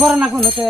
বড় না কোন হতে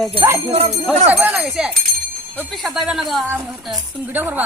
তুমি ভিডিও করবা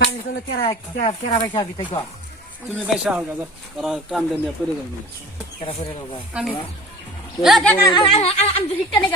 পানি চলে কেরা কেরা পয়সা দিতে গো তুমি পয়সা হবে ওরা টান দেন পড়ে যাবে কেরা করে দেবো আমি আমি দিকটা নেই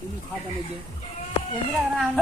তুমি খাতা নেই দে এমরা রাম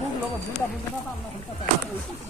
বুক লোক ঝুঁটা বুঝতে না পারলা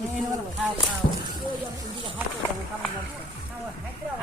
এই নলা খাও খাও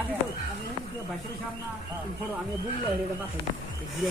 আমি তো বাইশের সামনে আমি বুক লাগে এটা মাথায় ঘুরে